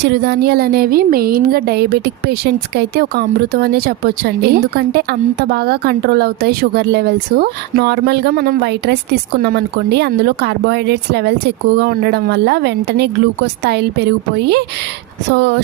చిరుధాన్యాలు అనేవి మెయిన్గా డయాబెటిక్ పేషెంట్స్కి అయితే ఒక అమృతం అనే చెప్పొచ్చండి. ఎందుకంటే అంత బాగా కంట్రోల్ అవుతాయి షుగర్ లెవెల్స్. నార్మల్గా మనం వైట్ రైస్ తీసుకున్నాం అనుకోండి, అందులో కార్బోహైడ్రేట్స్ లెవెల్స్ ఎక్కువగా ఉండడం వల్ల వెంటనే గ్లూకోజ్ స్థాయిలు పెరిగిపోయి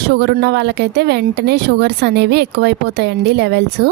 షుగర్ ఉన్న వాళ్ళకైతే వెంటనే షుగర్స్ అనేవి ఎక్కువైపోతాయండి లెవెల్స్.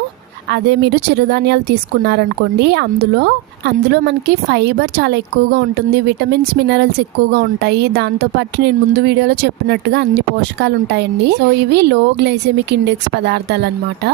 అదే మీరు చిరుధాన్యాలు తీసుకున్నారనుకోండి, అందులో మనకి ఫైబర్ చాలా ఎక్కువగా ఉంటుంది, విటమిన్స్ మినరల్స్ ఎక్కువగా ఉంటాయి. దాంతోపాటు నేను ముందు వీడియోలో చెప్పినట్టుగా అన్ని పోషకాలు ఉంటాయండి. ఇవి లో గ్లైసెమిక్ ఇండెక్స్ పదార్థాలు అనమాట.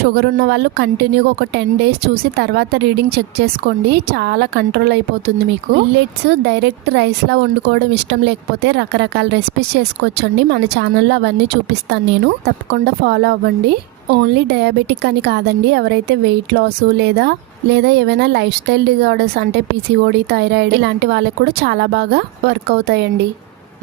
షుగర్ ఉన్న వాళ్ళు కంటిన్యూగా ఒక 10 days చూసి తర్వాత రీడింగ్ చెక్ చేసుకోండి, చాలా కంట్రోల్ అయిపోతుంది మీకు. మిల్లెట్స్ డైరెక్ట్ రైస్లా వండుకోవడం ఇష్టం లేకపోతే రకరకాల రెసిపీస్ చేసుకోవచ్చండి. మన ఛానల్లో అవన్నీ చూపిస్తాను నేను, తప్పకుండా ఫాలో అవ్వండి. ఓన్లీ డయాబెటిక్ అని కాదండి, ఎవరైతే వెయిట్ లాస్ లేదా ఏవైనా లైఫ్ స్టైల్ డిజార్డర్స్ అంటే PCOD, థైరాయిడ్ ఇలాంటి వాళ్ళకి కూడా చాలా బాగా వర్క్ అవుతాయండి.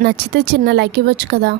నచ్చితే చిన్న లైక్ ఇవ్వచ్చు కదా.